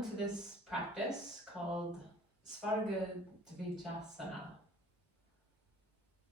welcome to this practice called Svarga Dvidasanas.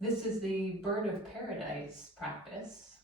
This is the bird of paradise practice.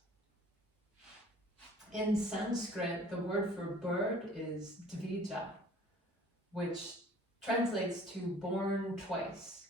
In Sanskrit, the word for bird is Dvija, which translates to born twice.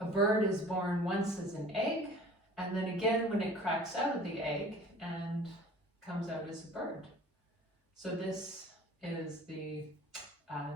A bird is born once as an egg, and then again when it cracks out of the egg and comes out as a bird. So this is the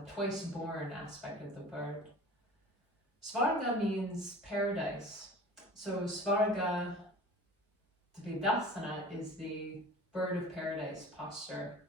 twice born aspect of the bird. Svarga means paradise. So Svarga Dvidasana is the bird of paradise posture.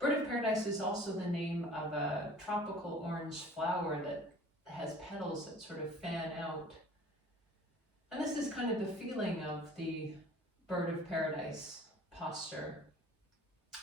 Bird of paradise is also the name of a tropical orange flower that has petals that sort of fan out. And this is kind of the feeling of the bird of paradise posture.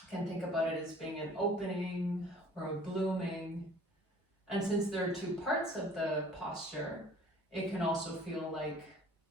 You can think about it as being an opening or a blooming. And since there are two parts of the posture, it can also feel like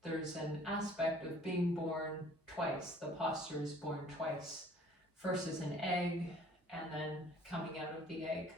there's an aspect of being born twice. The posture is born twice. First as an egg, and then coming out of the egg.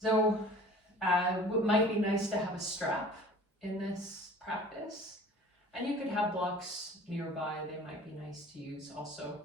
So it might be nice to have a strap in this practice. And you could have blocks nearby. They might be nice to use also.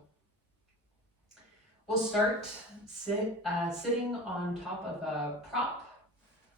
We'll start sitting on top of a prop.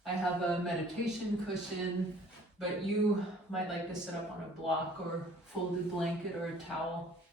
I have a meditation cushion, but you might like to sit up on a block or folded blanket or a towel.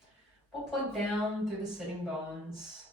We'll plug down through the sitting bones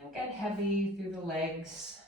and get heavy through the legs.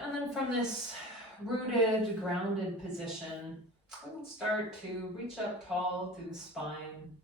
And then from this rooted, grounded position, we can start to reach up tall through the spine.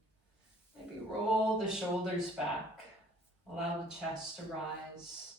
Maybe roll the shoulders back, allow the chest to rise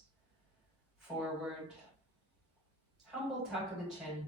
forward. Humble tuck of the chin.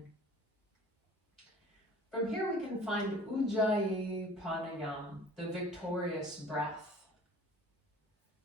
From here we can find Utghatasana, the victorious breath.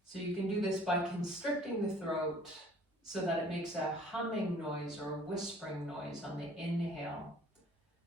So you can do this by constricting the throat so that it makes a humming noise or a whispering noise on the inhale.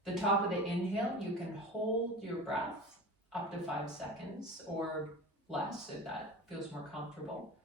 The top of the inhale, you can hold your breath up to 5 seconds or less if that feels more comfortable.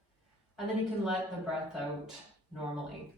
And then you can let the breath out normally.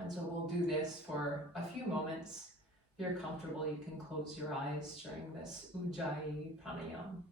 And so we'll do this for a few moments. If you're comfortable, you can close your eyes during this Ujjayi pranayama.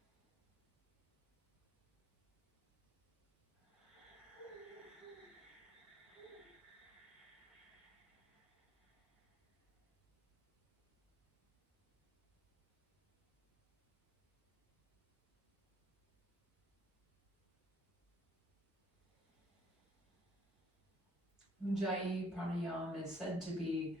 Ujjayi pranayama is said to be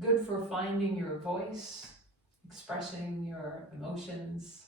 good for finding your voice, expressing your emotions,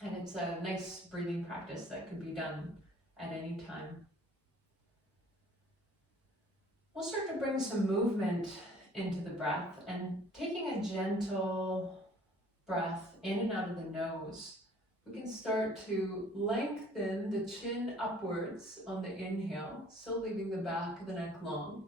and it's a nice breathing practice that could be done at any time. We'll start to bring some movement into the breath and taking a gentle breath in and out of the nose. We can start to lengthen the chin upwards on the inhale, still leaving the back of the neck long.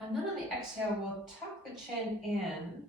And then on the exhale, we'll tuck the chin in,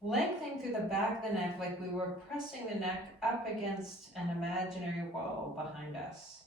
lengthening through the back of the neck like we were pressing the neck up against an imaginary wall behind us.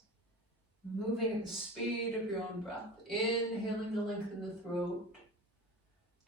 Moving at the speed of your own breath, inhaling to lengthen the throat,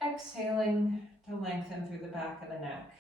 exhaling to lengthen through the back of the neck.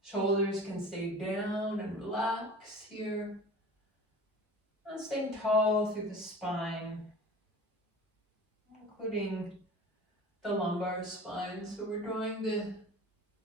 Shoulders can stay down and relax here. And staying tall through the spine, including the lumbar spine. So we're drawing the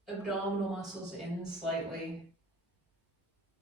abdominal muscles in slightly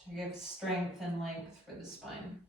to give strength and length for the spine.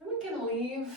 Then we can leave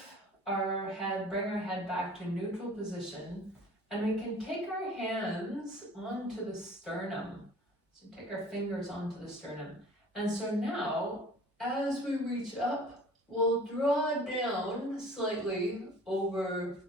our head, bring our head back to neutral position, and we can take our hands onto the sternum. So take our fingers onto the sternum. And so now, as we reach up, we'll draw down slightly over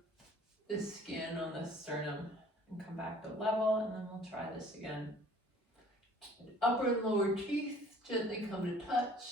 the skin on the sternum and come back to level, and then we'll try this again. Upper and lower teeth gently come to touch.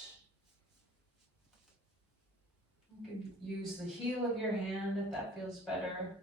You can use the heel of your hand if that feels better.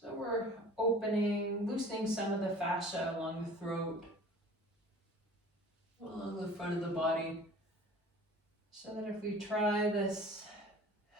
So we're opening, loosening some of the fascia along the throat, along the front of the body, so that if we try this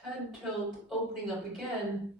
head tilt opening up again,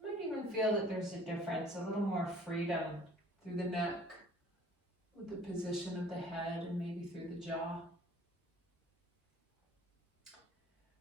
you might even feel that there's a difference, a little more freedom through the neck with the position of the head and maybe through the jaw.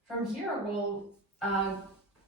From here, we'll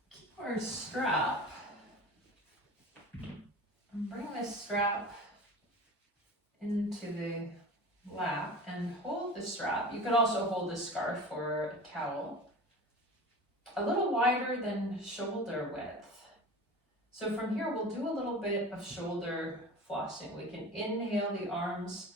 keep our strap and bring this strap into the lap and hold the strap. You could also hold a scarf or a towel a little wider than shoulder width. So from here, we'll do a little bit of shoulder flossing. We can inhale the arms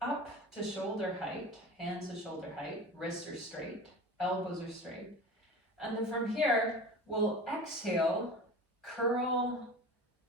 up to shoulder height, hands to shoulder height, wrists are straight, elbows are straight. And then from here, we'll exhale, curl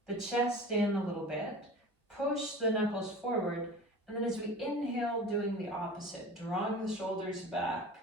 the chest in a little bit, push the knuckles forward, and then as we inhale, doing the opposite, drawing the shoulders back,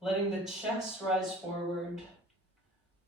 letting the chest rise forward,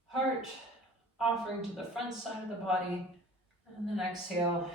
heart offering to the front side of the body, and then exhale,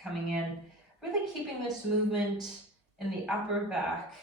coming in. Really keeping this movement in the upper back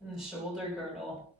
and the shoulder girdle.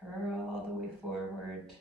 Curl all the way forward.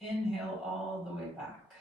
Inhale all the way back.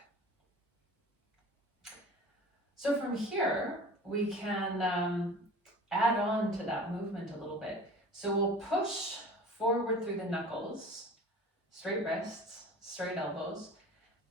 So from here, we can add on to that movement a little bit. So we'll push forward through the knuckles, straight wrists, straight elbows,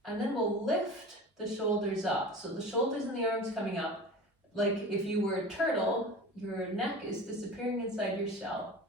and then we'll lift the shoulders up. So the shoulders and the arms coming up, like if you were a turtle, your neck is disappearing inside your shell.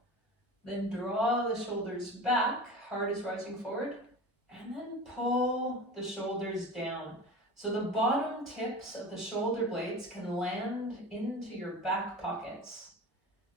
Then draw the shoulders back, heart is rising forward, and then pull the shoulders down. So the bottom tips of the shoulder blades can land into your back pockets,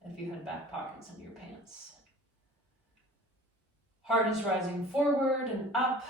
if you had back pockets in your pants. Heart is rising forward and up,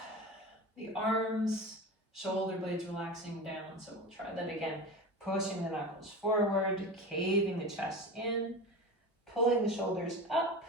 the arms, shoulder blades relaxing down. So we'll try that again. Pushing the knuckles forward, caving the chest in, pulling the shoulders up,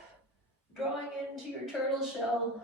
drawing into your turtle shell,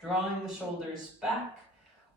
drawing the shoulders back,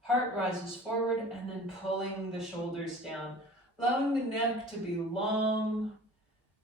heart rises forward, and then pulling the shoulders down, allowing the neck to be long,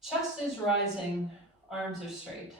chest is rising, arms are straight.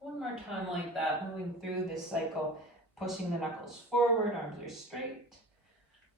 One more time like that, moving through this cycle, pushing the knuckles forward, arms are straight,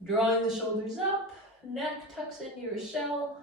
drawing the shoulders up, neck tucks into your shell,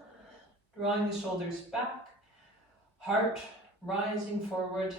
drawing the shoulders back, heart rising forward,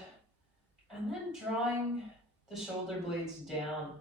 and then drawing the shoulder blades down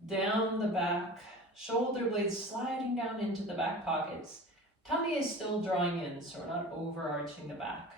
the back, shoulder blades sliding down into the back pockets. Tummy is still drawing in, so we're not overarching the back.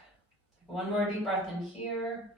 One more deep breath in here,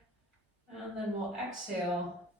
and then we'll exhale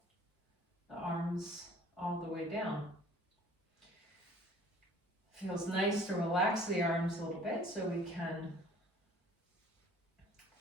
the arms all the way down. Feels nice to relax the arms a little bit, so we can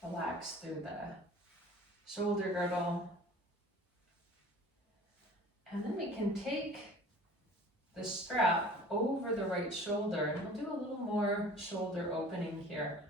relax through the shoulder girdle. And then we can take the strap over the right shoulder, and we'll do a little more shoulder opening here.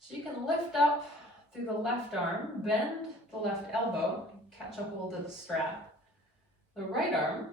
So you can lift up through the left arm, bend the left elbow, catch a hold of the strap. The right arm,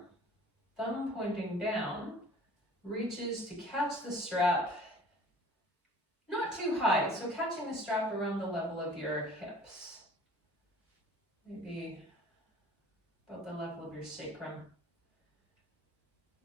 thumb pointing down, reaches to catch the strap, not too high, so catching the strap around the level of your hips. Maybe about the level of your sacrum.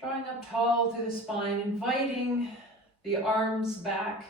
Drawing up tall through the spine, inviting the arms back,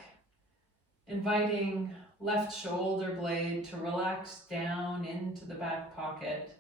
inviting left shoulder blade to relax down into the back pocket.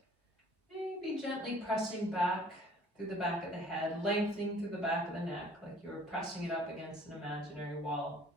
Maybe gently pressing back through the back of the head, lengthening through the back of the neck, like you're pressing it up against an imaginary wall.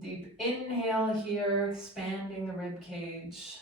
Deep inhale here, expanding the rib cage.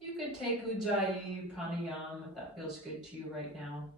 You could take Ujjayi Pranayama if that feels good to you right now.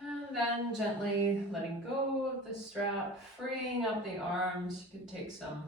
And then gently letting go of the strap, freeing up the arms. You could take some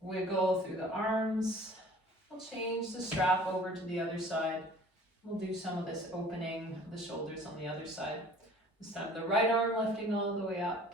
wiggle through the arms. We'll change the strap over to the other side. We'll do some of this opening of the shoulders on the other side. This time the right arm lifting all the way up.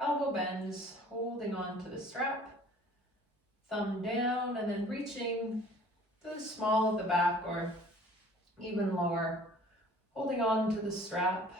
Elbow bends, holding on to the strap. Thumb down and then reaching to the small of the back or even lower. Holding on to the strap.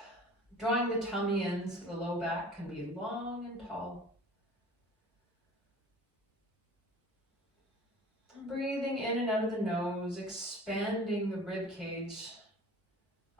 Drawing the tummy in so the low back can be long and tall. Breathing in and out of the nose, expanding the rib cage.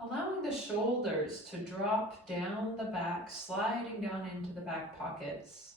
Allowing the shoulders to drop down the back, sliding down into the back pockets.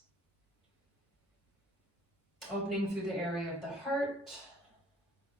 Opening through the area of the heart,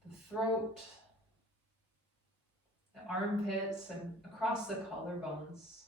the throat, the armpits, and across the collarbones.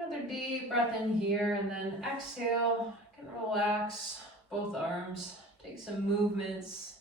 Another deep breath in here, and then exhale. You can relax both arms. Take some movements.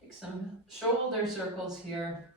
Take some shoulder circles here,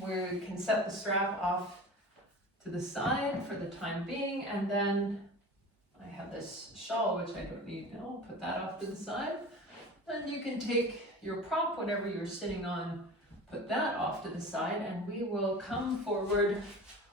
where we can set the strap off to the side for the time being, and then I have this shawl, which I don't need now. I'll put that off to the side. Then you can take your prop, whatever you're sitting on, put that off to the side, and we will come forward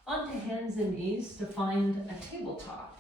onto hands and knees to find a tabletop.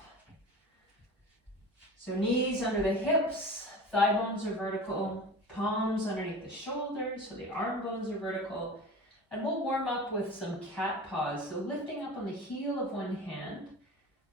So knees under the hips, thigh bones are vertical, palms underneath the shoulders, so the arm bones are vertical. And we'll warm up with some cat paws. So lifting up on the heel of one hand,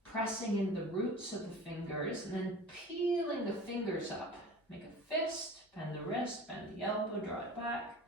pressing into the roots of the fingers, and then peeling the fingers up. Make a fist, bend the wrist, bend the elbow, draw it back.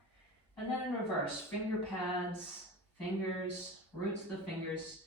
And then in reverse, finger pads, fingers, roots of the fingers,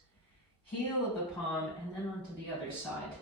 heel of the palm, and then onto the other side.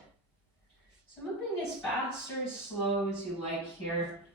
So moving as fast or as slow as you like here,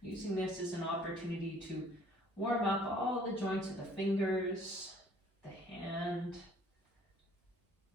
using this as an opportunity to warm up all the joints of the fingers, the hand,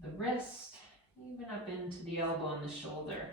the wrist, even up into the elbow and the shoulder.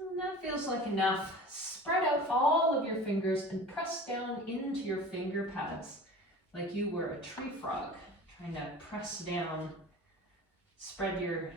And that feels like enough. Spread out all of your fingers and press down into your finger pads like you were a tree frog, trying to press down. Spread your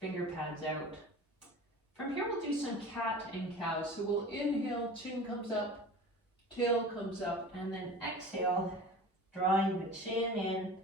finger pads out. From here we'll do some cat and cow. So we'll inhale, chin comes up, tail comes up, and then exhale, drawing the chin in,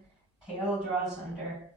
tail draws under.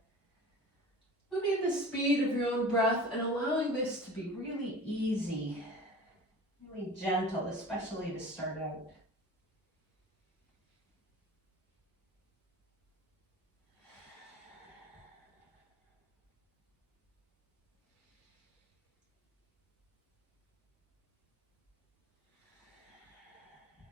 Moving at the speed of your own breath and allowing this to be really easy, really gentle, especially to start out.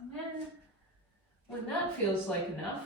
And then, when that feels like enough,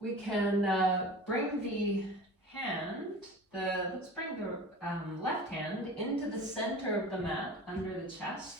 we can bring the hand, let's bring the left hand into the center of the mat, under the chest,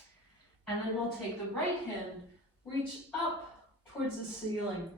and then we'll take the right hand, reach up towards the ceiling,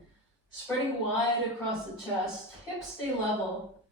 spreading wide across the chest, hips stay level,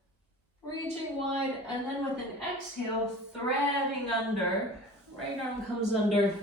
reaching wide, and then with an exhale, threading under, right arm comes under,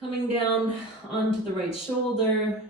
coming down onto the right shoulder,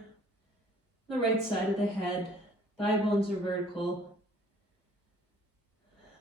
the right side of the head, thigh bones are vertical.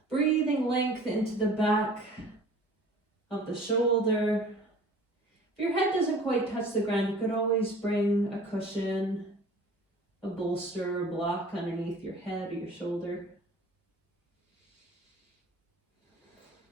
Breathing length into the back of the shoulder. If your head doesn't quite touch the ground, you could always bring a cushion, a bolster, or block underneath your head or your shoulder.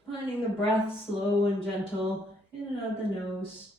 Finding the breath slow and gentle in and out the nose.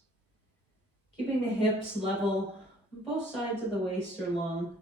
Keeping the hips level. Both sides of the waist are long.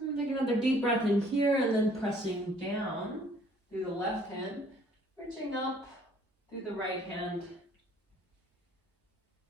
And take another deep breath in here and then pressing down through the left hand, reaching up through the right hand.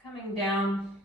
Coming down,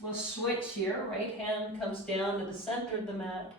we'll switch here. Right hand comes down to the center of the mat,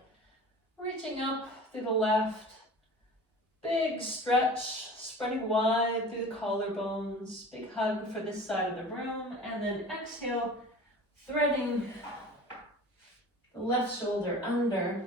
reaching up through the left. Big stretch, spreading wide through the collarbones. Big hug for this side of the room. And then exhale, threading the left shoulder under.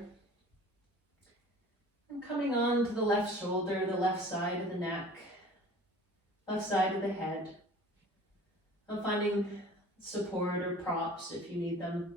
And coming on to the left shoulder, the left side of the neck, left side of the head. I'm finding support or props if you need them.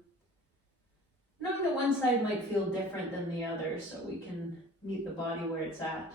Knowing that one side might feel different than the other, so we can meet the body where it's at.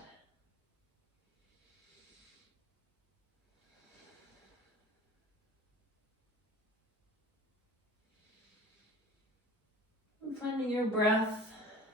And finding your breath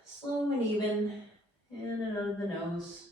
slow and even in and out of the nose.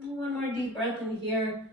And one more deep breath in here.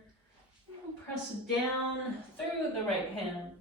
We'll press down through the right hand.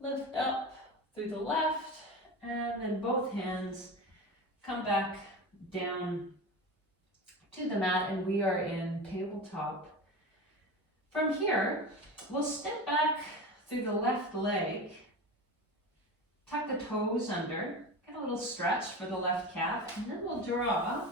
Lift up through the left, and then both hands come back down to the mat, and we are in tabletop. From here, we'll step back through the left leg, tuck the toes under, get a little stretch for the left calf, and then we'll draw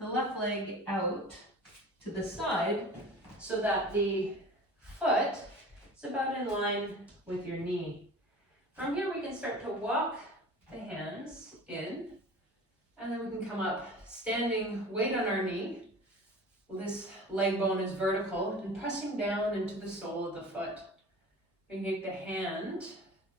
the left leg out to the side so that the foot is about in line with your knee. From here, we can start to walk the hands in, and then we can come up standing, weight on our knee. This leg bone is vertical and pressing down into the sole of the foot. We can take the hand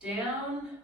down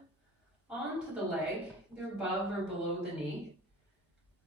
onto the leg, either above or below the knee,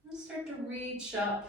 and start to reach up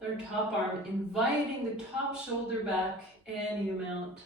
their top arm, inviting the top shoulder back any amount.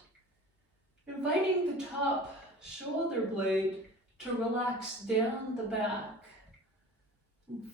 Inviting the top shoulder blade to relax down the back.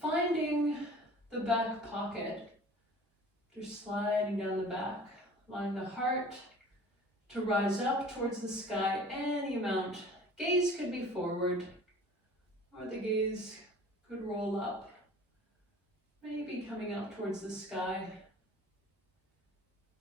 Finding the back pocket. Just sliding down the back, allowing the heart to rise up towards the sky any amount. Gaze could be forward, or the gaze could roll up. Maybe coming up towards the sky.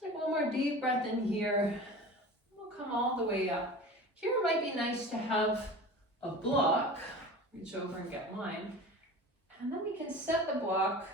Take one more deep breath in here. We'll come all the way up. Here it might be nice to have a block. Reach over and get mine. And then we can set the block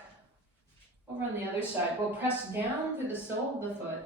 over on the other side. We'll press down through the sole of the foot,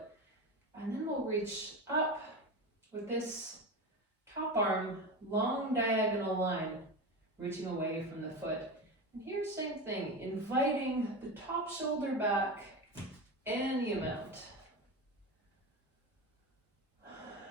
and then we'll reach up with this top arm, long diagonal line, reaching away from the foot. And here, same thing, inviting the top shoulder back any amount.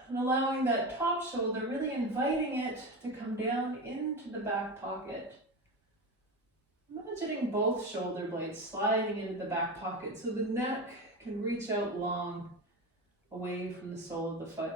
And allowing that top shoulder, really inviting it to come down into the back pocket. Imagining both shoulder blades sliding into the back pocket so the neck can reach out long away from the sole of the foot.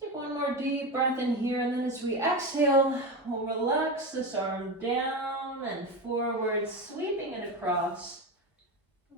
Take one more deep breath in here, and then as we exhale, we'll relax this arm down and forward, sweeping it across.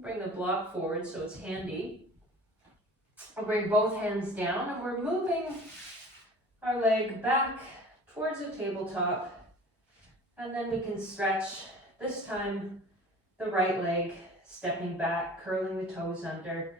Bring the block forward so it's handy. We'll bring both hands down, and we're moving our leg back towards the tabletop. And then we can stretch, this time the right leg, stepping back, curling the toes under,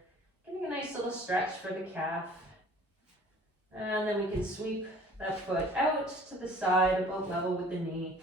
getting a nice little stretch for the calf. And then we can sweep that foot out to the side, about level with the knee.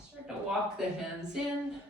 Start to walk the hands in.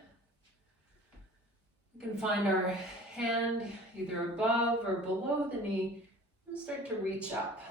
We can find our hand either above or below the knee and start to reach up.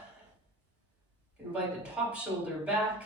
Invite the top shoulder back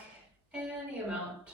any amount.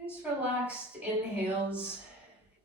Nice relaxed inhales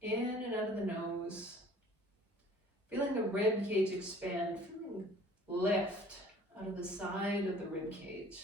In and out of the nose. Feeling the rib cage expand, feeling lift out of the side of the rib cage.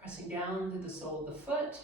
Pressing down through the sole of the foot,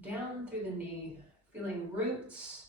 down through the knee, feeling roots,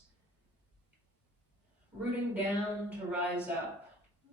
rooting down to rise up.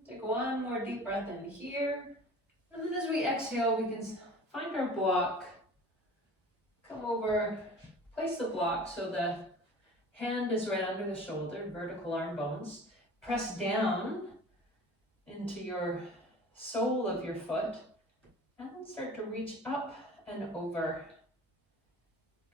Take one more deep breath in here. And then as we exhale, we can find our block. Come over, place the block so the hand is right under the shoulder, vertical arm bones. Press down into your sole of your foot and then start to reach up and over.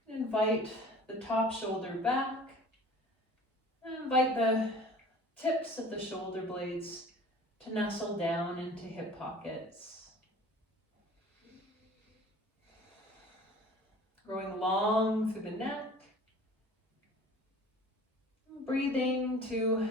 Invite the top shoulder back. And invite the tips of the shoulder blades to nestle down into hip pockets. Growing long through the neck. Breathing to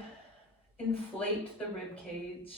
inflate the rib cage.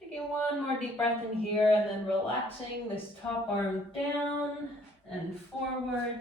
Taking one more deep breath in here and then relaxing this top arm down and forward.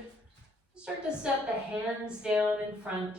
Start to set the hands down in front.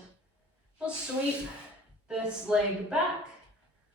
We'll sweep this leg back,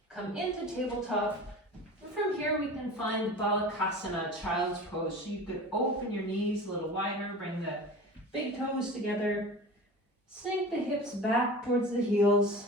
come into tabletop. And from here we can find Balakasana, child's pose. So you could open your knees a little wider, bring the big toes together, sink the hips back towards the heels.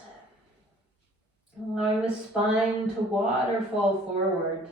Allow the spine to waterfall forward.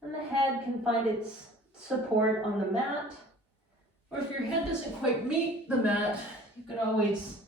And the head can find its support on the mat. Or if your head doesn't quite meet the mat, you can always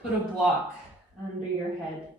put a block under your head.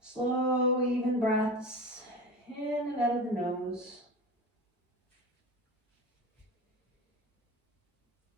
Slow, even breaths in and out of the nose.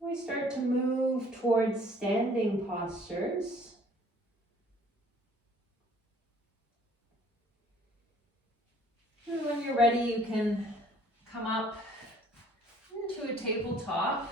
We start to move towards standing postures. And when you're ready, you can come up into a tabletop.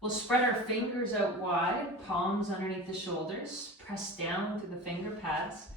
We'll spread our fingers out wide, palms underneath the shoulders, press down through the finger pads,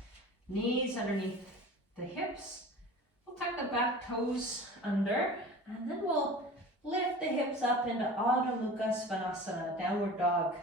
knees underneath the hips. We'll tuck the back toes under, and then we'll lift the hips up into Adho Mukha Svanasana, downward dog.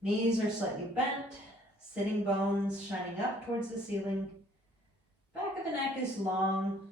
Knees are slightly bent, sitting bones shining up towards the ceiling. Back of the neck is long.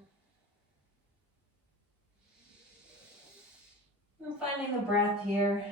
And finding the breath here,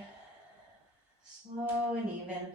slow and even.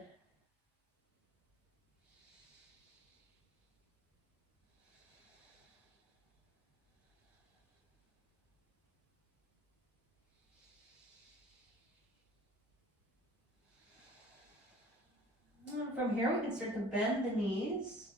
And from here we can start to bend the knees,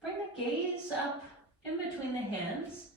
bring the gaze up in between the hands,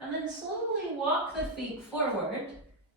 and then slowly walk the feet forward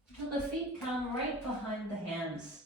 until the feet come right behind the hands.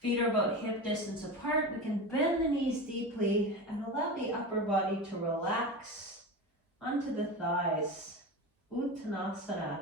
Feet are about hip distance apart. We can bend the knees deeply and allow the upper body to relax onto the thighs. Uttanasana,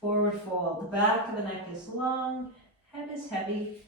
forward fold. The back of the neck is long, head is heavy.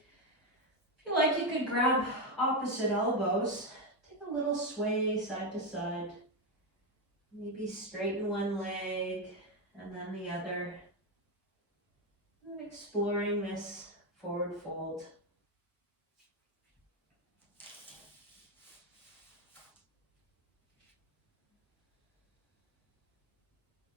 If you like, you could grab opposite elbows. Take a little sway side to side. Maybe straighten one leg and then the other. Exploring this forward fold.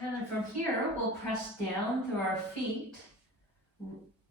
And then from here, we'll press down through our feet,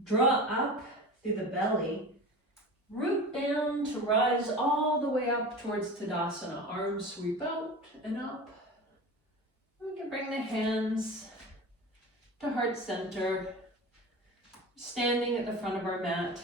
draw up through the belly, root down to rise all the way up towards Tadasana. Arms sweep out and up. We can bring the hands to heart center, standing at the front of our mat.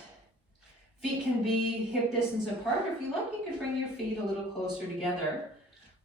Feet can be hip distance apart. If you like, you could bring your feet a little closer together.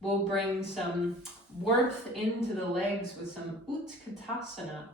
We'll bring some warmth into the legs with some Utghatasana.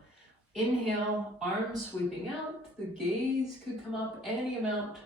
Inhale, arms sweeping out. The gaze could come up any amount.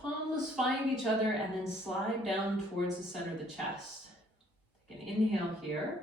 Palms find each other and then slide down towards the center of the chest. Take an inhale here.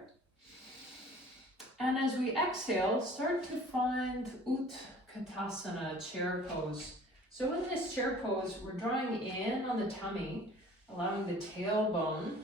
And as we exhale, start to find Utghatasana, chair pose. So in this chair pose, we're drawing in on the tummy, allowing the tailbone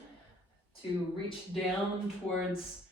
to reach down towards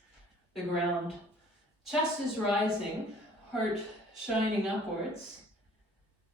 the ground. Chest is rising, heart shining upwards.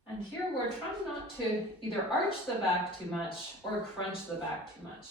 And here we're trying not to either arch the back too much or crunch the back too much.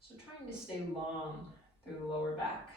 So trying to stay long through the lower back.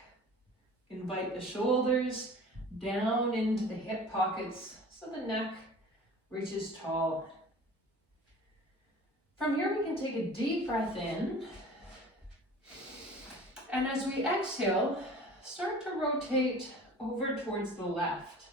Invite the shoulders down into the hip pockets so the neck reaches tall. From here we can take a deep breath in. And as we exhale, start to rotate over towards the left.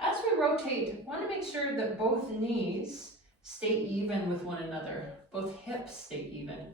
As we rotate, want to make sure that both knees stay even with one another. Both hips stay even.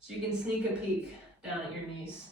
So you can sneak a peek down at your knees.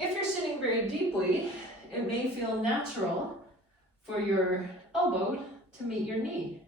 If you're sitting very deeply, it may feel natural for your elbow to meet your knee.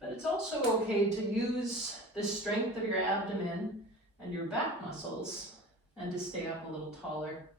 But it's also okay to use the strength of your abdomen and your back muscles and to stay up a little taller.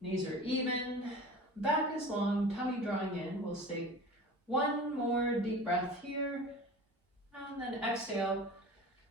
Knees are even. Back is long, tummy drawing in. We'll stay one more deep breath here, and then exhale,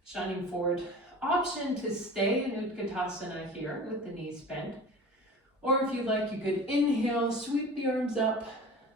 shining forward. Option to stay in Utghatasana here with the knees bent, or if you'd like, you could inhale, sweep the arms up,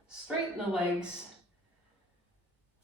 straighten the legs,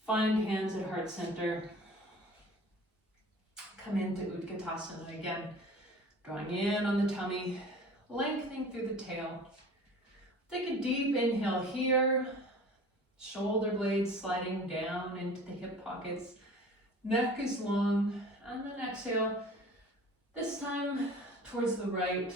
find hands at heart center, come into Utghatasana again, drawing in on the tummy, lengthening through the tail. Take a deep inhale here, shoulder blades sliding down into the hip pockets, neck is long, and then exhale, this time towards the right.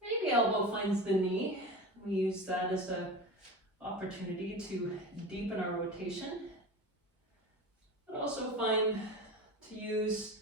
Maybe elbow finds the knee. We use that as an opportunity to deepen our rotation. But also find to use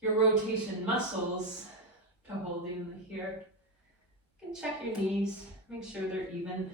your rotation muscles to hold you here. You can check your knees, make sure they're even.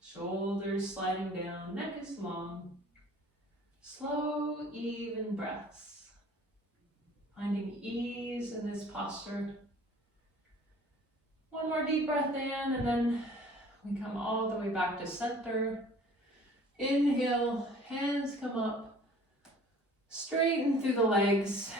Shoulders sliding down, neck is long. Slow, even breaths. Finding ease in this posture. One more deep breath in, and then we come all the way back to center. Inhale, hands come up. Straighten through the legs.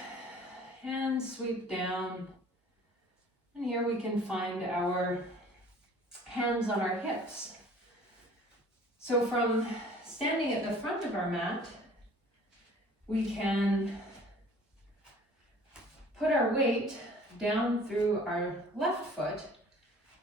Hands sweep down. And here we can find our hands on our hips. So from standing at the front of our mat, we can put our weight down through our left foot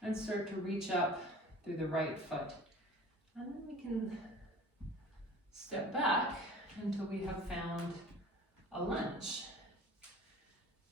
and start to reach up through the right foot. And then we can step back until we have found a lunge.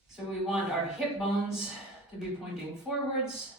So we want our hip bones to be pointing forwards,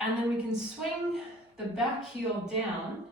and then we can swing the back heel down,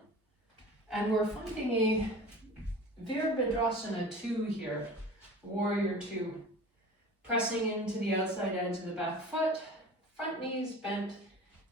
and we're finding a Verimadrasana 2 here, warrior 2, pressing into the outside edge of the back foot, front knee is bent,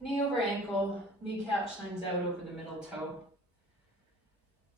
knee over ankle, kneecap shines out over the middle toe.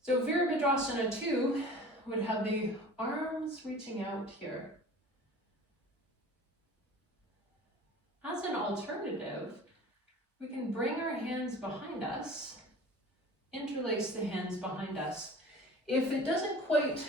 So Verimadrasana 2 would have the arms reaching out here. As an alternative, we can bring our hands behind us, interlace the hands behind us. If it doesn't quite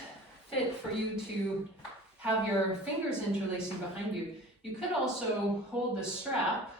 fit for you to have your fingers interlacing behind you, you could also hold the strap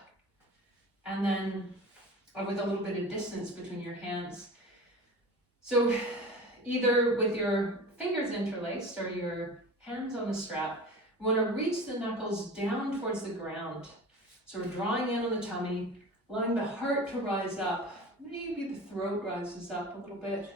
and then with a little bit of distance between your hands. So either with your fingers interlaced or your hands on the strap, we want to reach the knuckles down towards the ground. So we're drawing in on the tummy, allowing the heart to rise up. Maybe the throat rises up a little bit.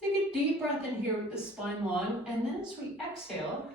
Take a deep breath in here with the spine long, and then as we exhale,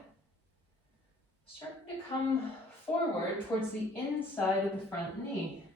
start to come forward towards the inside of the front knee.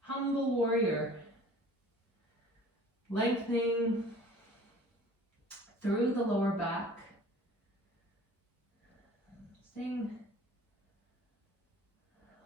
Humble warrior. Lengthening through the lower back. Staying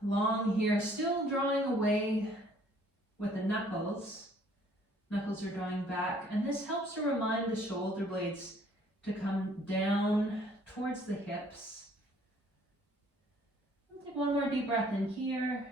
long here, still drawing away with the knuckles. Knuckles are drawing back, and this helps to remind the shoulder blades to come down towards the hips. We'll take one more deep breath in here.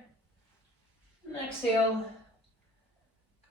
And exhale,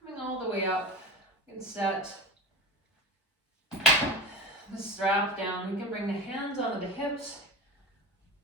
coming all the way up. You can set the strap down. We can bring the hands onto the hips,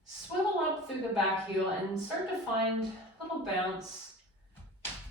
swivel up through the back heel and start to find a little bounce.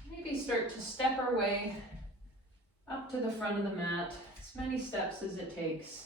Maybe start to step our way up to the front of the mat, as many steps as it takes.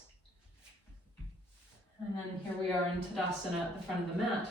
And then here we are in Tadasana at the front of the mat.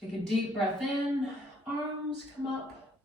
Take a deep breath in, arms come up,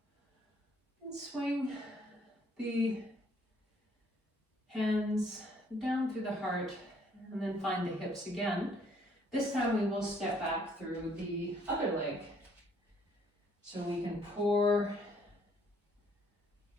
and swing the hands down through the heart, and then find the hips again. This time we will step back through the other leg. So we can pour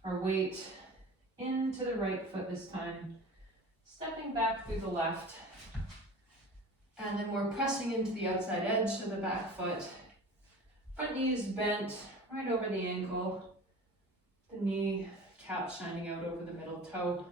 our weight into the right foot this time, stepping back through the left. And then we're pressing into the outside edge of the back foot. Front knee is bent right over the ankle. The knee cap shining out over the middle toe.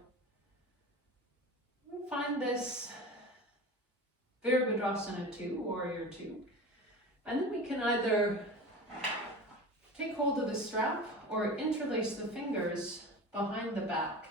We find this Verimadrasana 2, Warrior 2. And then we can either take hold of the strap or interlace the fingers behind the back.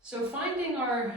So finding our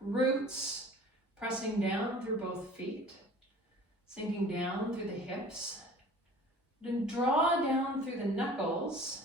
roots, pressing down through both feet, sinking down through the hips, then draw down through the knuckles,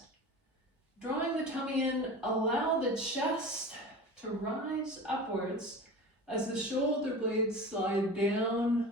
drawing the tummy in, allow the chest to rise upwards as the shoulder blades slide down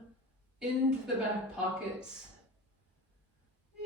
into the back pockets.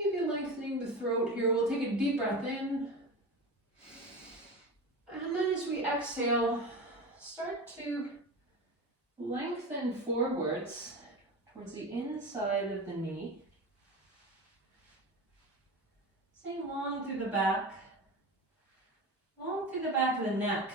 Maybe lengthening the throat here. We'll take a deep breath in. And then as we exhale, start to lengthen forwards towards the inside of the knee. Staying long through the back of the neck,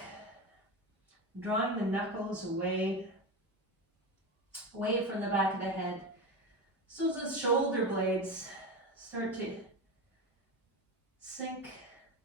drawing the knuckles away from the back of the head. So those shoulder blades start to sink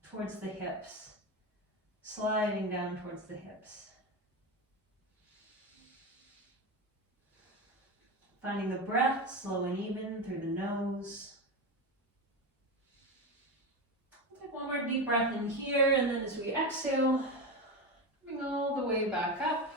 towards the hips, sliding down towards the hips. Finding the breath slow and even through the nose. Take one more deep breath in here, and then as we exhale, coming all the way back up,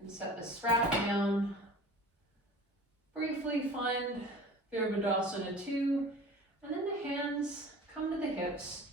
and set the strap down. Briefly find Verimadrasana 2, and then the hands come to the hips.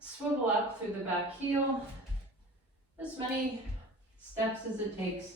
Swivel up through the back heel, as many steps as it takes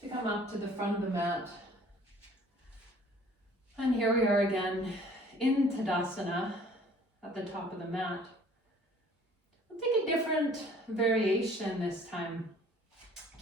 to come up to the front of the mat. And here we are again in Tadasana at the top of the mat. We'll take a different variation this time.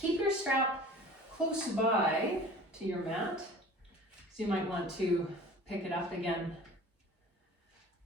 Keep your strap close by to your mat, so you might want to pick it up again.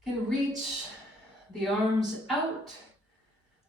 You can reach the arms out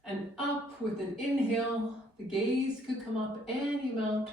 and up with an inhale. The gaze could come up any amount.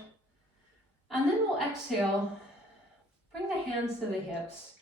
And then we'll exhale, bring the hands to the hips.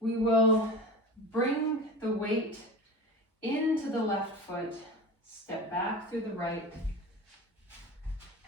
We will bring the weight into the left foot, step back through the right.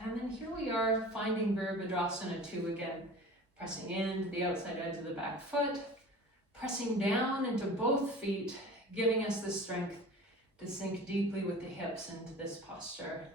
And then here we are finding Verimadrasana 2 again, pressing into the outside edge of the back foot, pressing down into both feet, giving us the strength to sink deeply with the hips into this posture.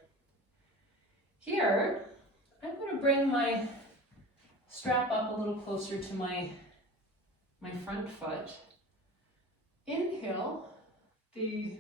Here, I'm going to bring my strap up a little closer to my front foot. Inhale, the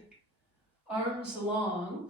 arms long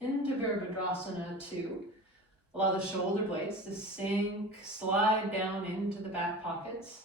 into Verimadrasana 2. Allow the shoulder blades to sink, slide down into the back pockets.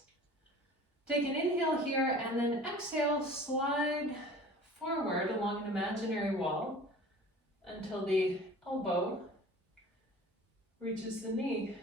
Take an inhale here and then exhale, slide forward along an imaginary wall until the elbow reaches the knee.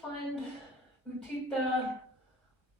Find Utthita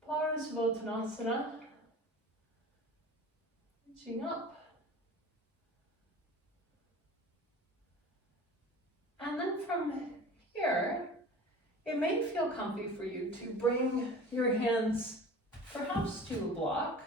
Paws Uttanasana, reaching up. And then from here, it may feel comfy for you to bring your hands perhaps to a block,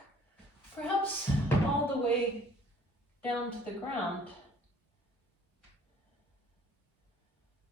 perhaps all the way down to the ground.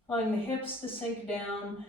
Allowing the hips to sink down.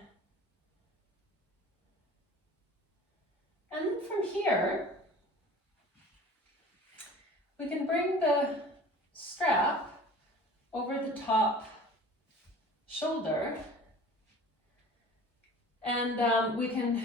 And then from here, we can bring the strap over the top shoulder, and we can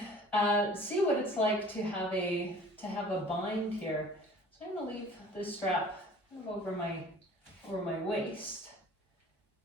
see what it's like to have a bind here. So I'm going to leave the strap kind of over my waist,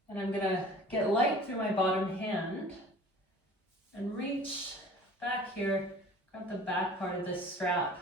and I'm going to get light through my bottom hand and reach back here, grab the back part of this strap,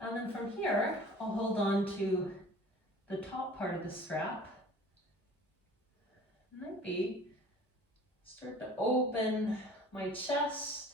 and then from here I'll hold on to the top part of the strap. Maybe start to open my chest.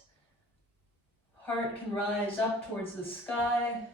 Heart can rise up towards the sky.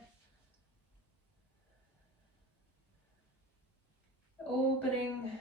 Opening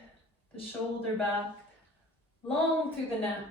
the shoulder back, long through the neck,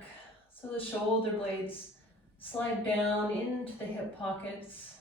so the shoulder blades slide down into the hip pockets.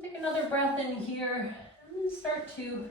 Take another breath in here, and then start to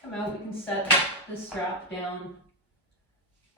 come out. We can set the strap down.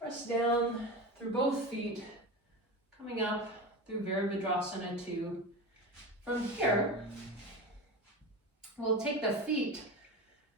Press down through both feet, coming up through Verimadrasana 2. From here, we'll take the feet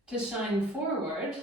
to shine forward,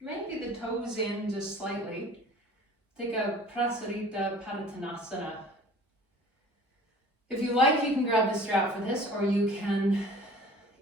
maybe the toes in just slightly. Take a Prasaritana. If you like, you can grab the strap for this, or you can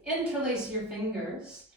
interlace your fingers.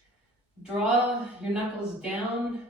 Draw your knuckles down,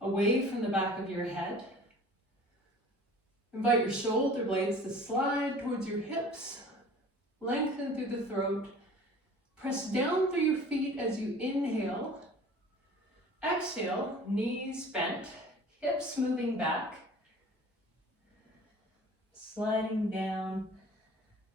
away from the back of your head. Invite your shoulder blades to slide towards your hips. Lengthen through the throat. Press down through your feet as you inhale. Exhale, knees bent, hips moving back. Sliding down.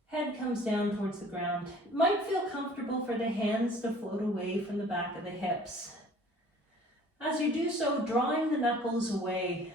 Head comes down towards the ground. It might feel comfortable for the hands to float away from the back of the hips. As you do so, drawing the knuckles away.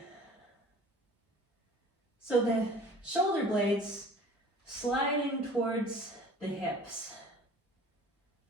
So the shoulder blades sliding towards the hips.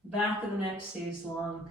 Back of the neck stays long.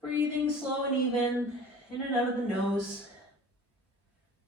Breathing slow and even, in and out of the nose.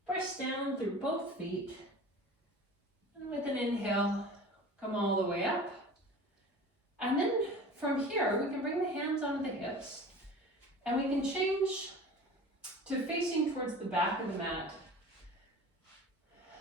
Press down through both feet. And with an inhale, come all the way up. And then from here, we can bring the hands onto the hips, and we can change to facing towards the back of the mat.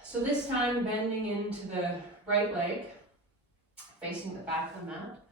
So this time, bending into the right leg, facing the back of the mat,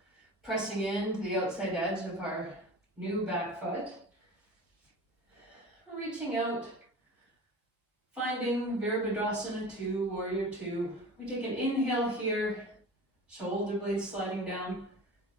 pressing into the outside edge of our new back foot, reaching out, finding Verimadrasana 2, Warrior 2. We take an inhale here, shoulder blades sliding down,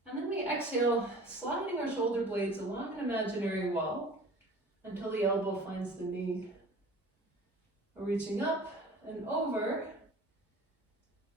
and then we exhale, sliding our shoulder blades along an imaginary wall until the elbow finds the knee. We're reaching up and over.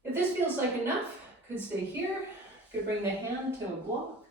If this feels like enough, could stay here, could bring the hand to a block,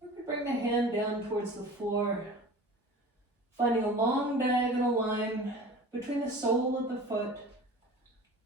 or could bring the hand down towards the floor, finding a long diagonal line between the sole of the foot,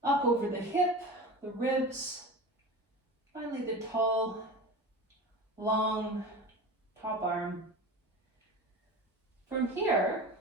up over the hip, the ribs, finally the tall, long top arm. From here,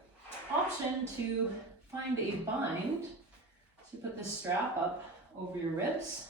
option to find a bind. So you put the strap up over your ribs,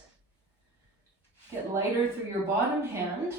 get lighter through your bottom hand,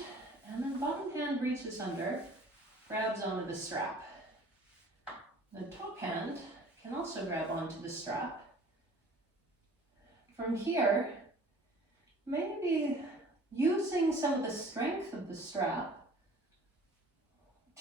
and then bottom hand reaches under, grabs onto the strap. The top hand can also grab onto the strap. From here, maybe using some of the strength of the strap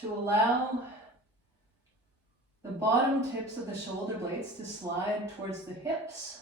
to allow the bottom tips of the shoulder blades to slide towards the hips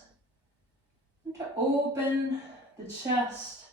and to open the chest,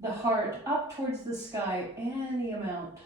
the heart up towards the sky any amount.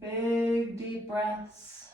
Big deep breaths.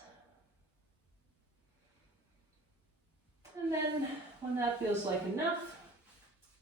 And then when that feels like enough,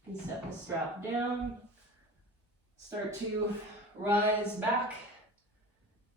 you can set the strap down, start to rise back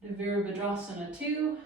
to Verimadrasana 2.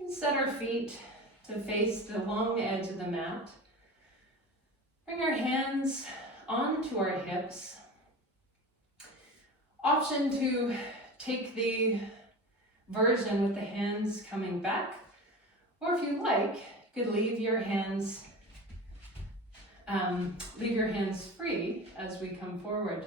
And set our feet to face the long edge of the mat. Bring our hands onto our hips. Option to take the version with the hands coming back. Or if you like, you could leave your hands free as we come forward.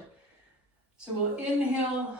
So we'll inhale,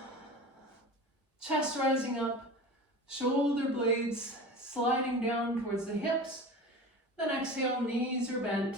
chest rising up, shoulder blades sliding down towards the hips. Then exhale, knees are bent.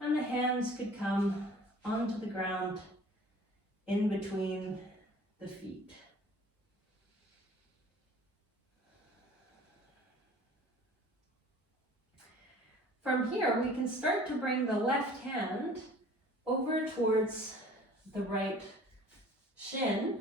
And the hands could come onto the ground in between the feet. From here, we can start to bring the left hand over towards the right shin,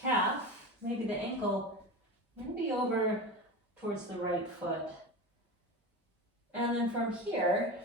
calf, maybe the ankle, maybe over towards the right foot. And then from here,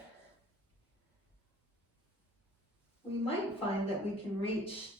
we might find that we can reach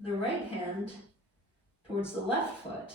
the right hand towards the left foot,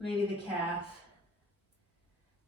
maybe the calf.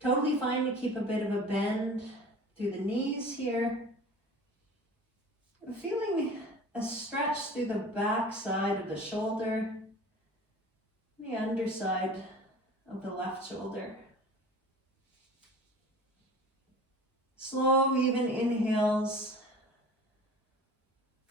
Totally fine to keep a bit of a bend through the knees here. I'm feeling a stretch through the back side of the shoulder, the underside of the left shoulder. Slow, even inhales.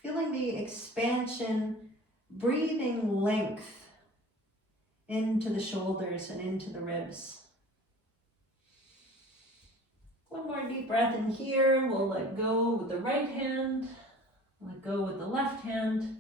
Feeling the expansion, breathing length into the shoulders and into the ribs. One more deep breath in here. We'll let go with the right hand, let go with the left hand.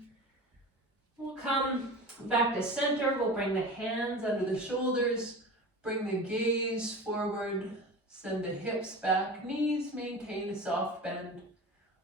We'll come back to center. We'll bring the hands under the shoulders, bring the gaze forward, send the hips back, knees maintain a soft bend.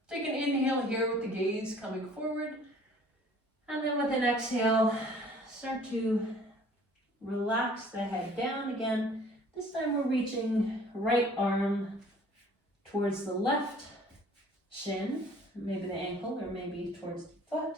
Take an inhale here with the gaze coming forward. And then with an exhale, start to relax the head down again. This time we're reaching right arm towards the left shin, maybe the ankle, or maybe towards the foot.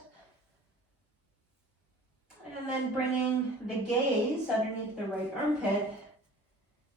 And then bringing the gaze underneath the right armpit,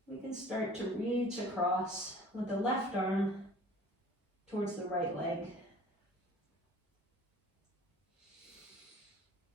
we can start to reach across with the left arm towards the right leg.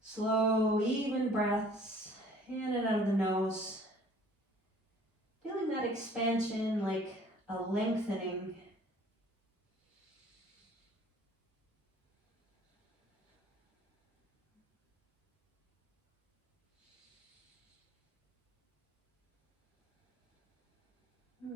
Slow, even breaths in and out of the nose. Feeling that expansion like a lengthening.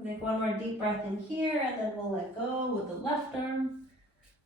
Take one more deep breath in here, and then we'll let go with the left arm.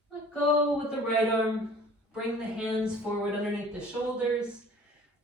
Let go with the right arm. Bring the hands forward underneath the shoulders.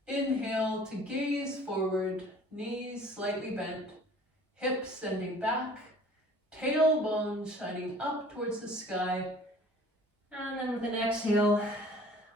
Inhale to gaze forward, knees slightly bent, hips sending back, tailbone shining up towards the sky. And then with an exhale,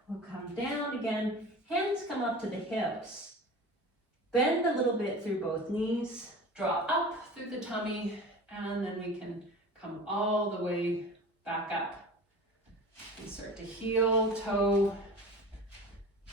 we'll come down again. Hands come up to the hips. Bend a little bit through both knees. Draw up through the tummy, and then we can come all the way back up. And start to heel, toe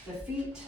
the feet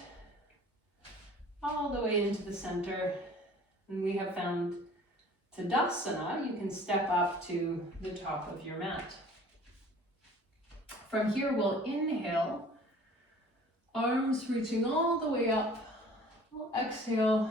all the way into the center. And we have found Tadasana. You can step up to the top of your mat. From here, we'll inhale, arms reaching all the way up. We'll exhale,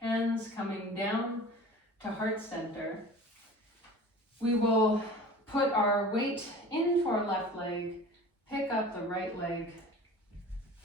hands coming down to heart center. We will put our weight into our left leg, pick up the right leg,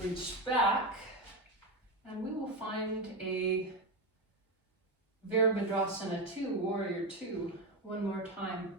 reach back, and we will find a Verimadrasana 2, Warrior 2, one more time.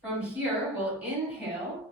From here, we'll inhale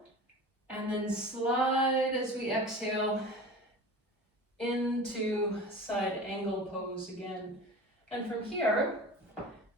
and then slide as we exhale into side angle pose again. And from here,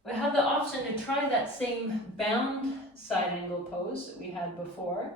we have the option to try that same bound side angle pose that we had before,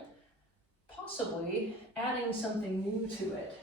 possibly adding something new to it.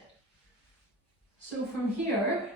So from here,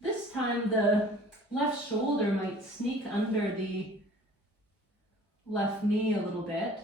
this time the left shoulder might sneak under the left knee a little bit.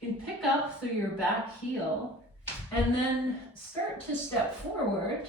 You can pick up through your back heel and then start to step forward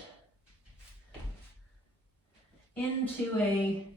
into a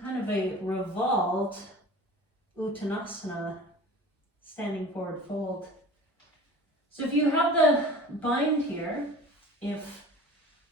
kind of a revolved Uttanasana standing forward fold. So if you have the bind here, if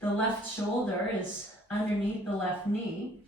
the left shoulder is underneath the left knee,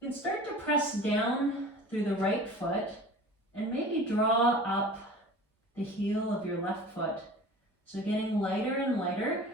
you can start to press down through the right foot and maybe draw up the heel of your left foot. So getting lighter and lighter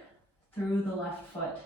through the left foot.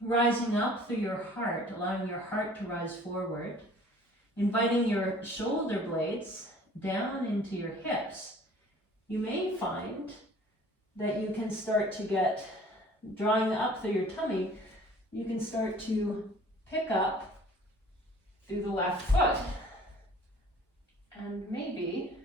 Rising up through your heart, allowing your heart to rise forward. Inviting your shoulder blades down into your hips. You may find that you can start to get, drawing up through your tummy, you can start to pick up through the left foot. And maybe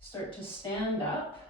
start to stand up.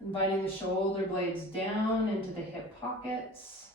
Inviting the shoulder blades down into the hip pockets.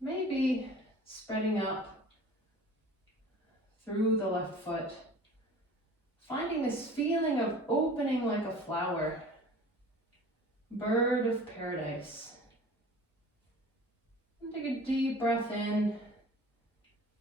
Maybe spreading up through the left foot. Finding this feeling of opening like a flower. Bird of paradise. And take a deep breath in.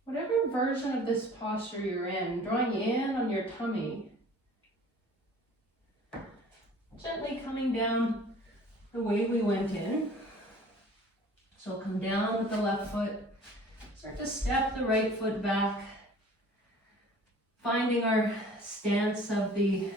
Whatever version of this posture you're in, drawing in on your tummy. Gently coming down the way we went in. So come down with the left foot. Start to step the right foot back. Finding our stance of the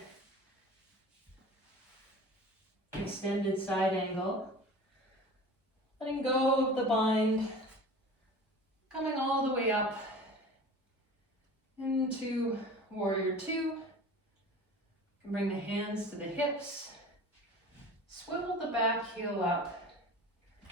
extended side angle. Letting go of the bind. Coming all the way up into Warrior Two. You can bring the hands to the hips. Swivel the back heel up.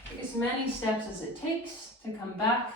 Take as many steps as it takes to come back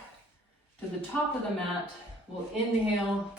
to the top of the mat. We'll inhale,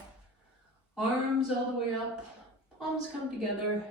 arms all the way up, palms come together.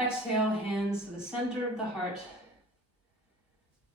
Exhale, hands to the center of the heart.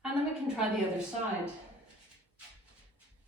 And then we can try the other side.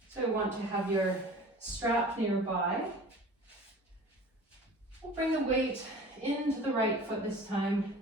So we want to have your strap nearby. We'll bring the weight into the right foot this time.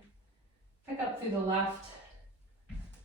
Pick up through the left.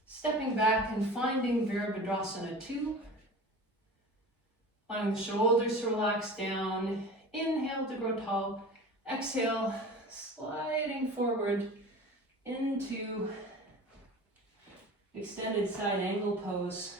Stepping back and finding Verimadrasana 2. Allowing the shoulders to relax down. Inhale to grow tall. Exhale, sliding forward into extended side angle pose.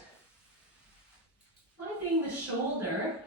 Finding the shoulder,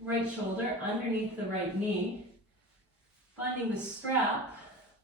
right shoulder underneath the right knee. Finding the strap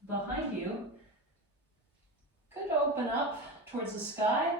behind you. Could open up towards the sky,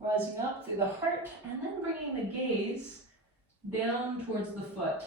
rising up through the heart, and then bringing the gaze down towards the foot.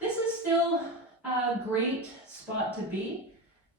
This is still a great spot to be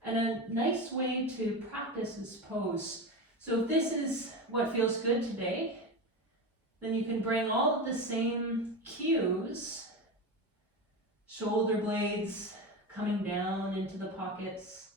and a nice way to practice this pose. So if this is what feels good today, then you can bring all of the same cues, shoulder blades coming down into the pockets,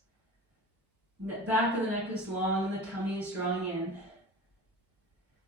the back of the neck is long and the tummy is drawing in.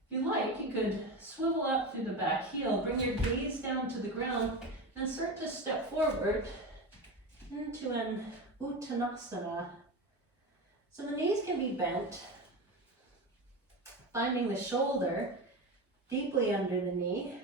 If you like, you could swivel up through the back heel, bring your gaze down to the ground, and start to step forward into an Uttanasana. So the knees can be bent, finding the shoulder deeply under the knee.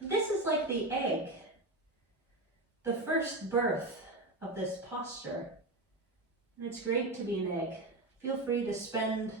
This is like the egg, the first birth of this posture. And it's great to be an egg. Feel free to spend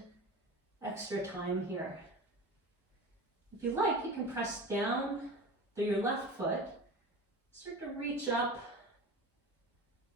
extra time here. If you like, you can press down through your left foot, start to reach up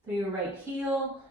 through your right heel,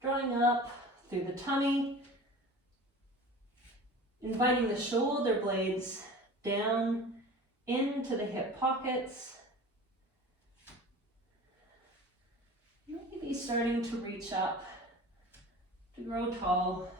drawing up through the tummy, inviting the shoulder blades down into the hip pockets. Maybe starting to reach up to grow tall.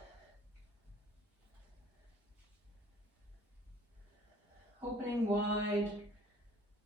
Opening wide,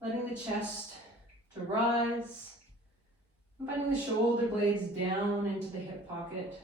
letting the chest to rise, inviting the shoulder blades down into the hip pocket.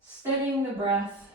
Steadying the breath,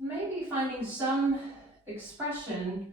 maybe finding some expression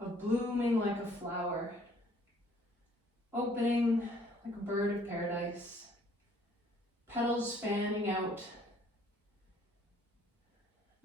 of blooming like a flower, opening like a bird of paradise, petals fanning out,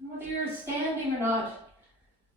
Whether you're standing or not,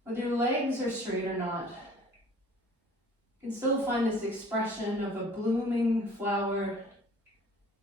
whether your legs are straight or not, you can still find this expression of a blooming flower,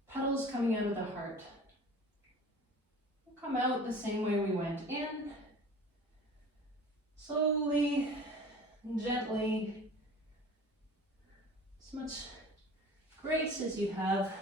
petals coming out of the heart. We'll come out the same way we went in, slowly and gently, as much grace as you have,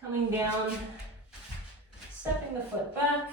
coming down, stepping the foot back,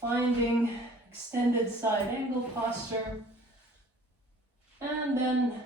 finding extended side angle posture, and then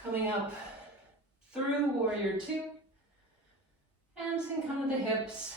coming up through warrior two. Hands can come to the hips,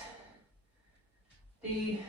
the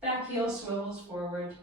back heel swivels forward,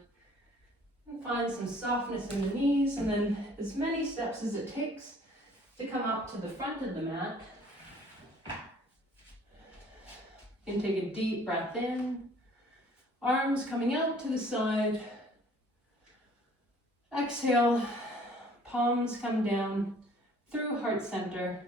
and find some softness in the knees, and then as many steps as it takes to come up to the front of the mat. You can take a deep breath in, arms coming out to the side. Exhale, palms come down through heart center.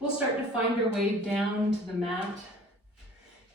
We'll start to find our way down to the mat.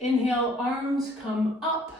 Inhale, arms come up.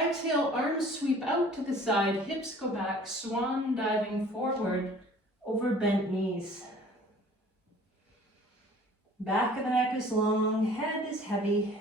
Exhale, arms sweep out to the side, hips go back, swan diving forward over bent knees. Back of the neck is long, head is heavy.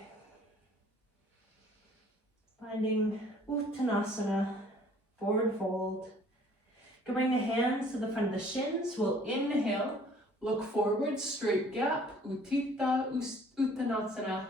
Finding Uttanasana, forward fold. You can bring the hands to the front of the shins. We'll inhale, look forward, straight gap, Uttanasana.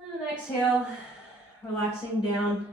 And exhale, relaxing down.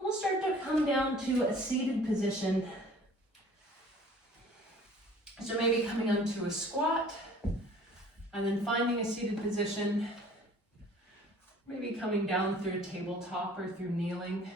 We'll start to come down to a seated position. So maybe coming onto a squat, and then finding a seated position, maybe coming down through a tabletop or through kneeling.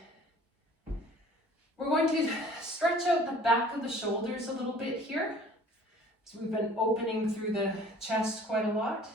We're going to stretch out the back of the shoulders a little bit here. So we've been opening through the chest quite a lot.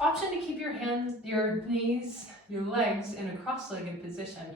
Option to keep your hands, your knees, your legs in a cross-legged position.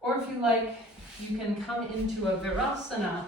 Or if you like, you can come into a Virasana,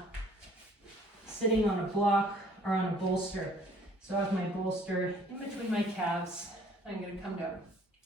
sitting on a block or on a bolster. So I have my bolster in between my calves. I'm going to come down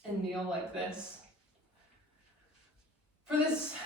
and kneel like this. For this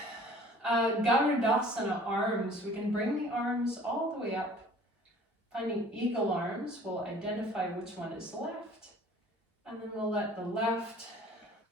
Dvidasana arms, we can bring the arms all the way up. Finding eagle arms, we'll identify which one is left, and then we'll let the left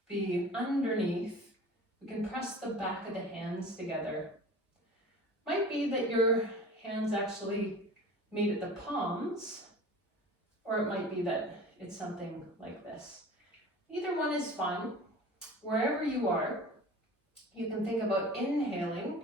be underneath. We can press the back of the hands together. Might be that your hands actually meet at the palms, or it might be that it's something like this. Either one is fine. Wherever you are, you can think about inhaling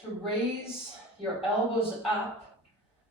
to raise your elbows up,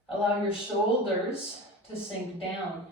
allow your shoulders to sink down.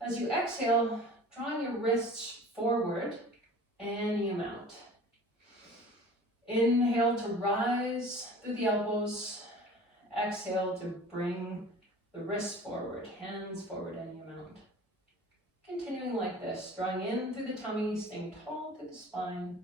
As you exhale, drawing your wrists forward any amount. Inhale to rise through the elbows. Exhale to bring the wrists forward, hands forward any amount. Continuing like this, drawing in through the tummy, staying tall through the spine.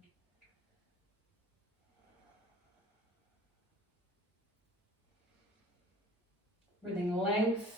Breathing length,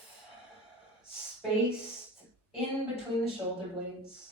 spaced in between the shoulder blades.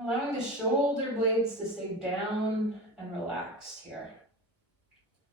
Allowing the shoulder blades to stay down and relaxed here.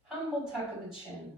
Humble tuck of the chin.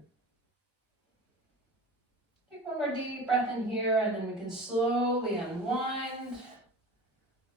Take one more deep breath in here, and then we can slowly unwind.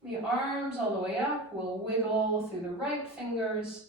The arms all the way up, we'll wiggle through the right fingers.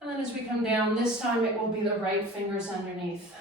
And then as we come down, this time it will be the right fingers underneath.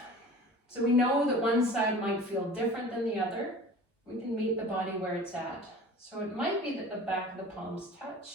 So we know that one side might feel different than the other. We can meet the body where it's at. So it might be that the back of the palms touch.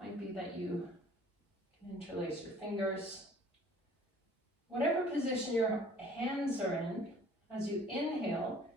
Might be that you can interlace your fingers. Whatever position your hands are in, as you inhale,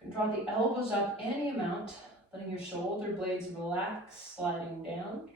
you can draw the elbows up any amount, letting your shoulder blades relax, sliding down.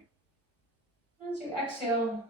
As you exhale,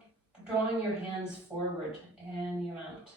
drawing your hands forward any amount.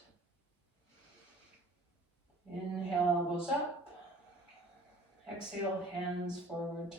Inhale, elbows up. Exhale, hands forward.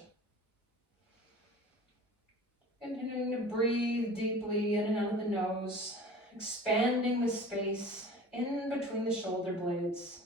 Continuing to breathe deeply in and out of the nose, expanding the space in between the shoulder blades.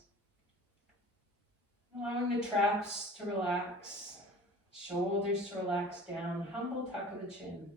Allowing the traps to relax, Shoulders to relax down, humble tuck of the chin.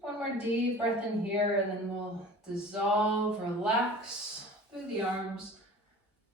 One more deep breath in here, and then we'll dissolve, relax through the arms.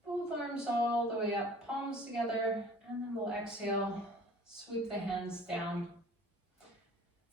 Both arms all the way up, palms together, and then we'll exhale, sweep the hands down.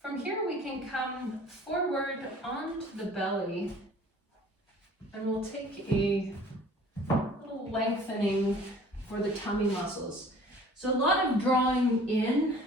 From here we can come forward onto the belly, and we'll take a little lengthening for the tummy muscles. So a lot of drawing in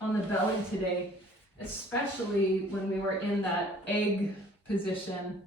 on the belly today, especially when we were in that egg position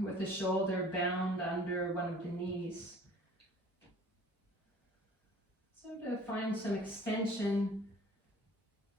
with the shoulder bound under one of the knees. So to find some extension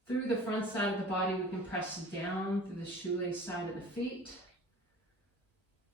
through the front side of the body, we can press down through the shoelace side of the feet.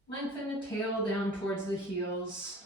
Lengthen the tail down towards the heels.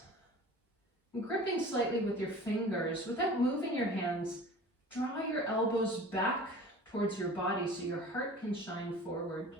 And gripping slightly with your fingers, without moving your hands, draw your elbows back towards your body so your heart can shine forward.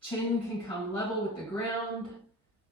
Chin can come level with the ground.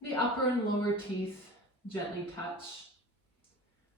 The upper and lower teeth gently touch.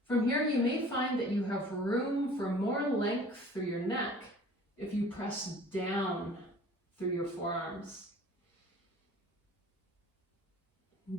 From here, you may find that you have room for more length through your neck if you press down through your forearms.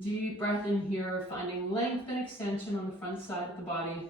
Deep breath in here, finding length and extension on the front side of the body.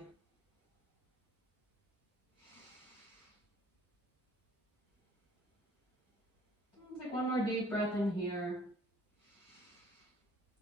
Take one more deep breath in here.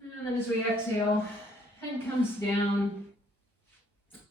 And then as we exhale, head comes down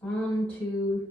onto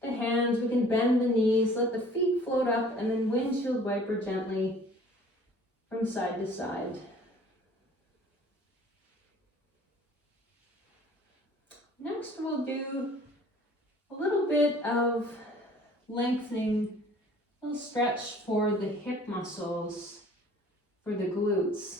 the hands. We can bend the knees, let the feet float up, and then windshield wiper gently from side to side. Next we'll do a little bit of lengthening, a little stretch for the hip muscles, for the glutes.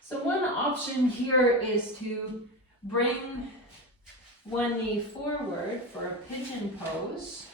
So one option here is to bring one knee forward for a pigeon pose,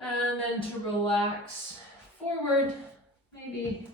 and then to relax forward, maybe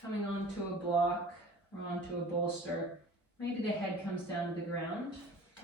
coming onto a block or onto a bolster. Maybe the head comes down to the ground.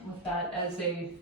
With that as you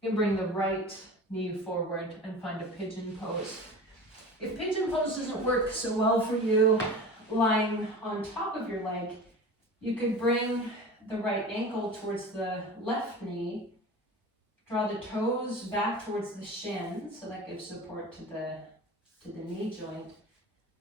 can bring the right knee forward and find a pigeon pose. If pigeon pose doesn't work so well for you lying on top of your leg, you could bring the right ankle towards the left knee, draw the toes back towards the shin, so that gives support to the knee joint,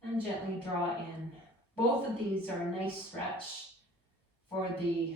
and gently draw in. Both of these are a nice stretch for the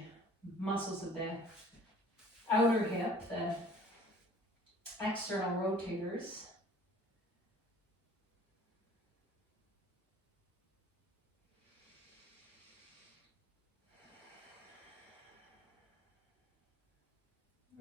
muscles of the outer hip, the external rotators.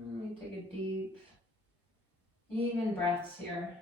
And we take a deep, even breaths here.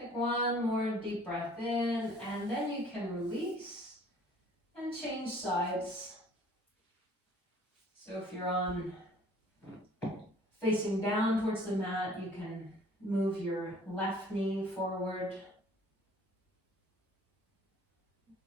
Take one more deep breath in, and then you can release and change sides. So if you're on facing down towards the mat, you can move your left knee forward.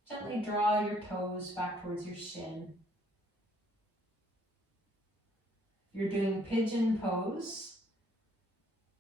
Gently draw your toes back towards your shin. If you're doing pigeon pose,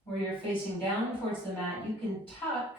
where you're facing down towards the mat, you can tuck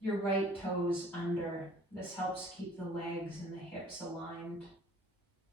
your right toes under. This helps keep the legs and the hips aligned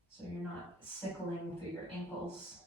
so you're not sickling through your ankles.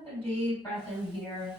Another deep breath in here.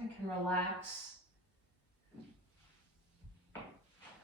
We can relax.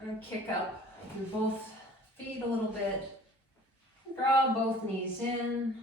And kick up through both feet a little bit. Draw both knees in.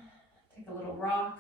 Take a little rock,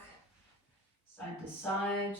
side to side.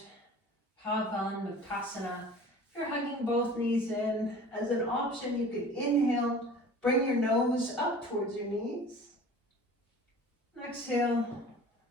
Utghatasana. If you're hugging both knees in, as an option, you could inhale, bring your nose up towards your knees. Exhale,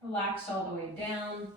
relax all the way down.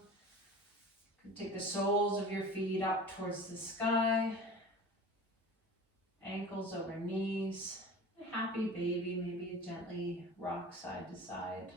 Take the soles of your feet up towards the sky. Ankles over knees. A happy baby, maybe gently rock side to side.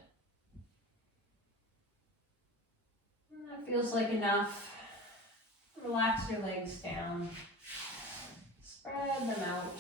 And that feels like enough. Relax your legs down. Spread them out.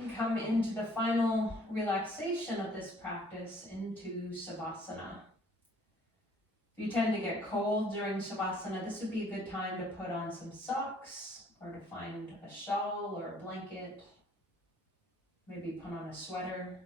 And come into the final relaxation of this practice into Savasana. If you tend to get cold during Savasana, this would be a good time to put on some socks or to find a shawl or a blanket. Maybe put on a sweater.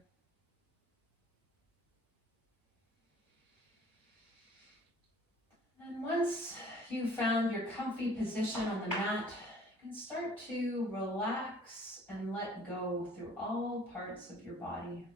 And once you've found your comfy position on the mat, you can start to relax and let go through all parts of your body.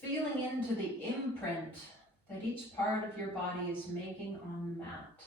Feeling into the imprint that each part of your body is making on the mat.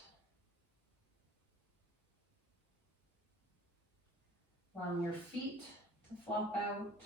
Allowing your feet to flop out,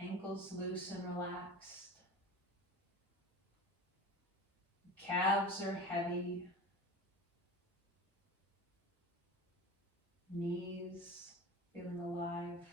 ankles loose and relaxed. Calves are heavy, knees feeling alive.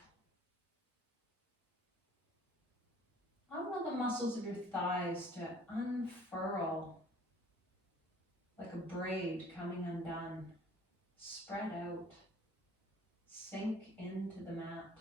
Allow the muscles of your thighs to unfurl like a braid coming undone. Spread out, sink into the mat.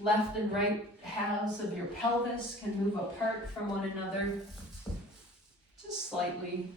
Left and right halves of your pelvis can move apart from one another, just slightly,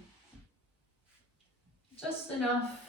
just enough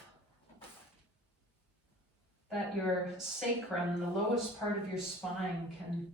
that your sacrum, the lowest part of your spine, can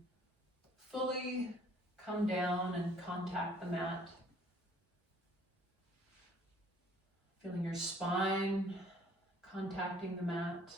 fully come down and contact the mat. Feeling your spine contacting the mat.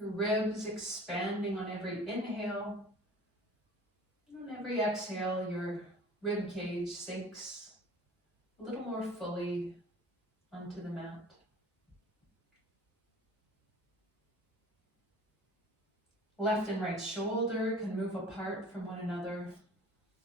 Your ribs expanding on every inhale. And on every exhale, your rib cage sinks a little more fully onto the mat. Left and right shoulder can move apart from one another,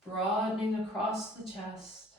broadening across the chest.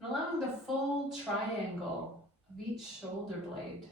And allowing the full triangle of each shoulder blade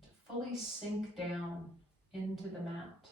to fully sink down into the mat.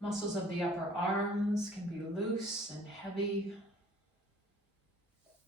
Muscles of the upper arms can be loose and heavy.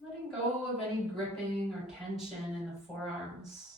Letting go of any gripping or tension in the forearms.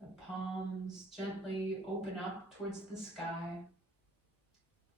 The palms gently open up towards the sky.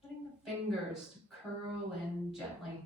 Letting the fingers to curl in gently.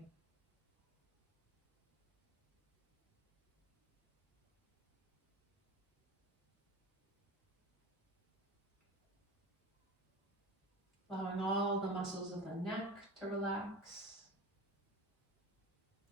Allowing all the muscles of the neck to relax.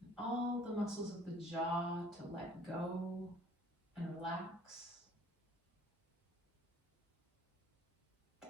And all the muscles of the jaw to let go and relax.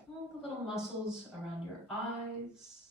All the little muscles around your eyes,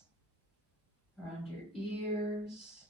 around your ears,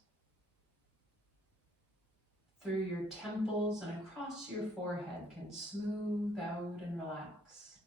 through your temples and across your forehead can smooth out and relax.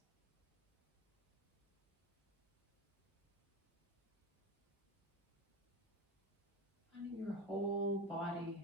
Finding your whole body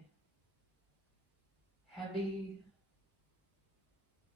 heavy,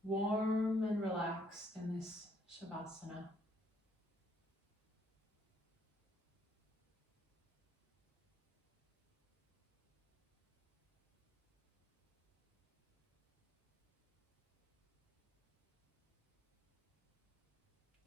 warm and relaxed in this Savasana.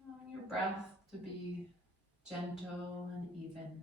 Allowing your breath to be gentle and even.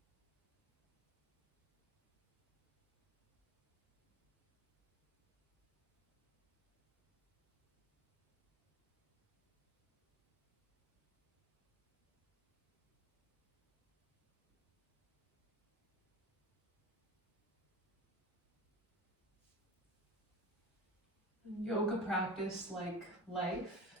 yoga practice, like life,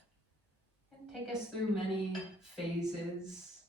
can take us through many phases,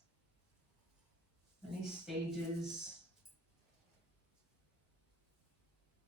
many stages,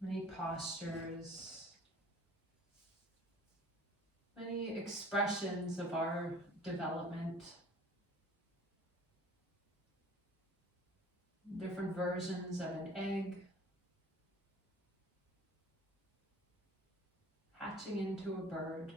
many postures, many expressions of our development, different versions of an egg, hatching into a bird,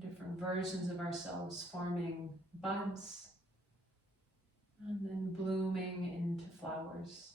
different versions of ourselves forming buds, and then blooming into flowers.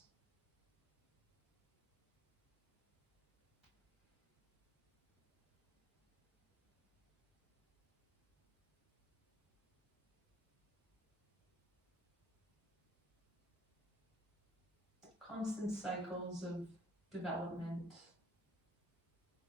Constant cycles of development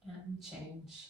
and change.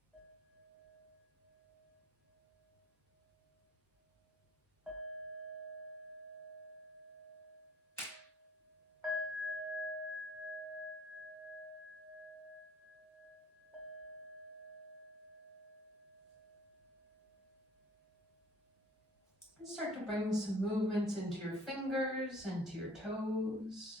And start to bring some movements into your fingers and to your toes.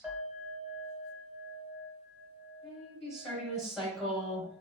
Maybe starting to circle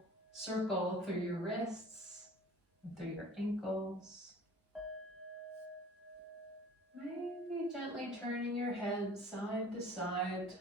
through your wrists, and through your ankles. Maybe gently turning your head side to side.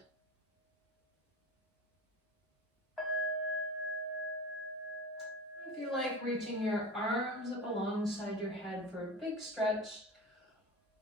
If you like, reaching your arms up alongside your head for a big stretch.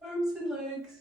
Arms and legs,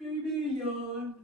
maybe a yawn.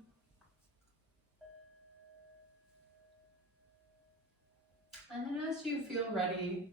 And then as you feel ready,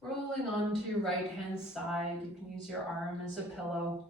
rolling onto your right hand side, you can use your arm as a pillow.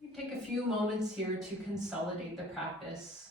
You take a few moments here to consolidate the practice.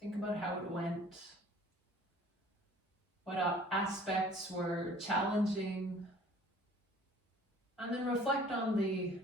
Think about how it went, what aspects were challenging, and then reflect on the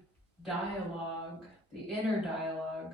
dialogue, the inner dialogue,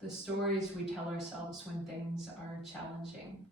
the stories we tell ourselves when things are challenging.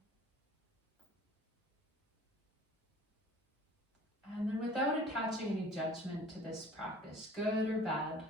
And then without attaching any judgment to this practice, good or bad,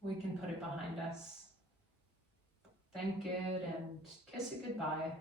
we can put it behind us. Thank it and kiss it goodbye.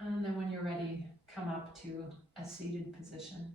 And then when you're ready, come up to a seated position.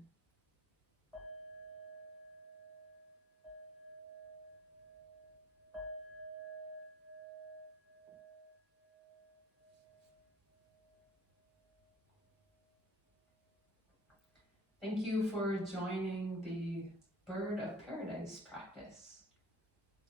Thank you for joining the Bird of Paradise practice.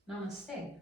Namaste.